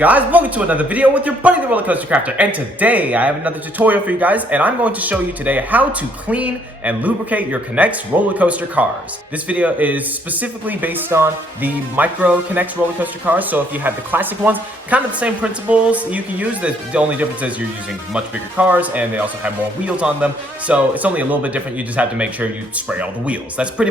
guys? Welcome to another video with your buddy the Roller Coaster Crafter, and today I have another tutorial for you guys, and I'm going to show you today how to clean and lubricate your NEX roller coaster cars. This video is specifically based on the micro NEX roller coaster cars, so if you have the classic ones, kind of the same principles you can use. The only difference is you're using much bigger cars and they also have more wheels on them, so it's only a little bit different. You just have to make sure you spray all the wheels. That's pretty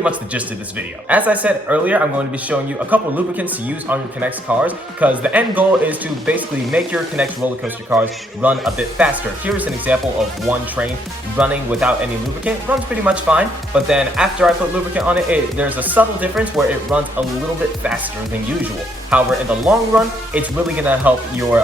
much the gist of this video. As I said earlier, I'm going to be showing you a couple of lubricants to use on your NEX cars, because the end goal is to basically make your NEX roller coaster cars run a bit faster. Here's an example of one train running without any lubricant. It runs pretty much fine, but then after I put lubricant on it, there's a subtle difference where it runs a little bit faster than usual. However, in the long run, it's really gonna help your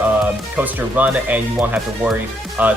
coaster run, and you won't have to worry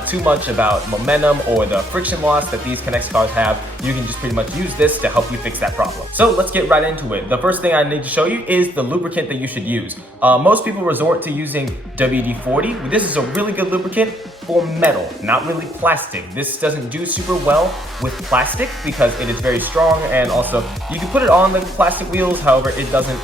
too much about momentum or the friction loss that these NEX cars have. You can just pretty much use this to help you fix that problem. So let's get right into it. The first thing I need to show you is the lubricant that you should use. Most people resort to using WD-40. This is a really good lubricant for metal, not really plastic. This doesn't do super well with plastic because it is very strong, and also you can put it on the plastic wheels. However, it doesn't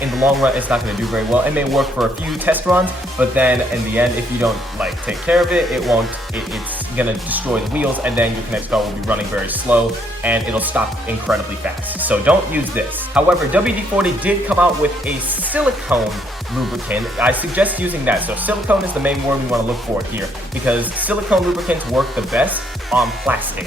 in the long run, it's not going to do very well. It may work for a few test runs, but then in the end, if you don't take care of it, it's going to destroy the wheels, and then your NEX car will be running very slow and it'll stop incredibly fast. So don't use this. However, WD-40 did come out with a silicone lubricant. I suggest using that. So silicone is the main word we want to look for here, because silicone lubricants work the best on plastic.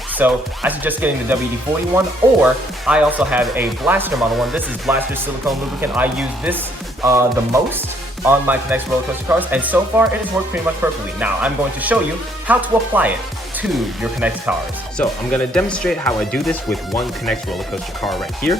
So I suggest getting the WD-40 one, or I also have a Blaster model one. This is Blaster silicone lubricant. I use this the most on my NEX roller coaster cars, and so far it has worked pretty much perfectly. Now I'm going to show you how to apply it to your NEX cars. So I'm going to demonstrate how I do this with one NEX roller coaster car right here.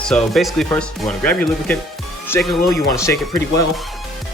So basically, first you want to grab your lubricant, shake it a little. You want to shake it pretty well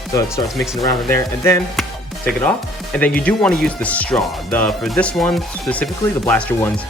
so it starts mixing around in there, and then take it off. And then you do want to use the straw. For this one specifically, the Blaster ones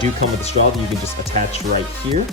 do come with a straw that you can just attach right here,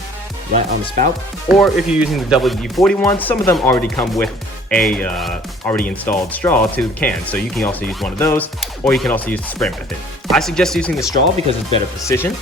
right on the spout. Or if you're using the WD-40 one, some of them already come with a already installed straw to the can, so you can also use one of those, or you can also use the spray method. I suggest using the straw because it's better precision.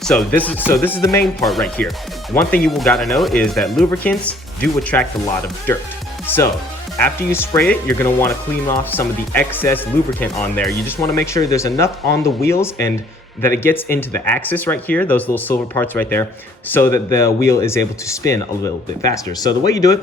So this is the main part right here. One thing you will gotta know is that lubricants do attract a lot of dirt. So after you spray it, you're gonna wanna clean off some of the excess lubricant on there. You just wanna make sure there's enough on the wheels and that it gets into the axis right here, those little silver parts right there, so that the wheel is able to spin a little bit faster. So the way you do it,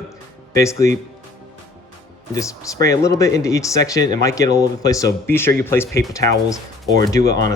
basically, just spray a little bit into each section. It might get all over the place, so be sure you place paper towels or do it on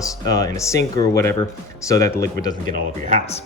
in a sink or whatever, so that the liquid doesn't get all over your house.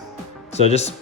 So just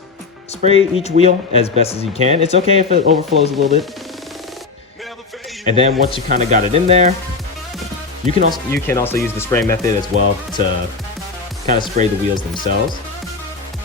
spray each wheel as best as you can. It's okay if it overflows a little bit. And then once you kind of got it in there, you can also use the spray method as well to kind of spray the wheels themselves.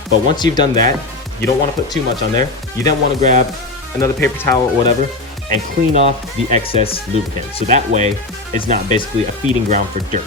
But once you've done that, you don't want to put too much on there. You then want to grab another paper towel or whatever and clean off the excess lubricant, so that way it's not basically a feeding ground for dirt.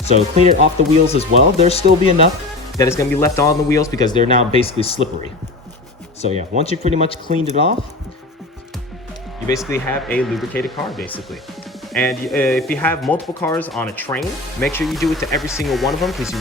So clean it off the wheels as well. There'll still be enough that is going to be left on the wheels because they're now basically slippery. So yeah, once you've pretty much cleaned it off, you basically have a lubricated car basically. And if you have multiple cars on a train, make sure you do it to every single one of them, because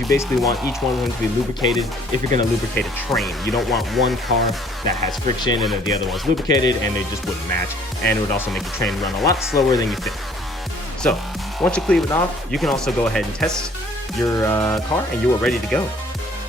you basically want each one of them to be lubricated. If you're going to lubricate a train, you don't want one car that has friction and then the other one's lubricated, and they just wouldn't match, and it would also make the train run a lot slower than you think. So once you clean it off, you can also go ahead and test your car, and you are ready to go.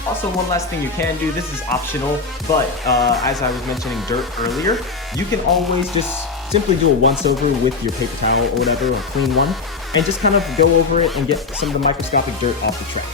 Also, one last thing you can do, this is optional, but as I was mentioning dirt earlier, you can always just simply do a once over with your paper towel or whatever, or clean one, and just kind of go over it and get some of the microscopic dirt off the track.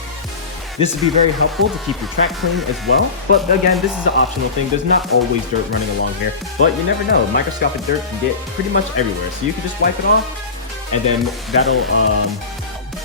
This would be very helpful to keep your track clean as well, but again, this is an optional thing. There's not always dirt running along here, but you never know. Microscopic dirt can get pretty much everywhere, so you can just wipe it off, and then that'll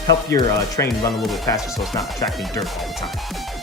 help your train run a little bit faster so it's not attracting dirt all the time.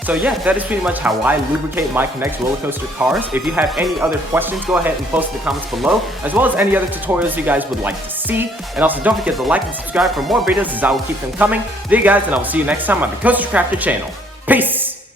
So yeah, that is pretty much how I lubricate my NEX roller coaster cars. If you have any other questions, go ahead and post in the comments below, as well as any other tutorials you guys would like to see. And also don't forget to like and subscribe for more videos, as I will keep them coming. There you guys, and I will see you next time on the Coaster Crafter channel. Peace!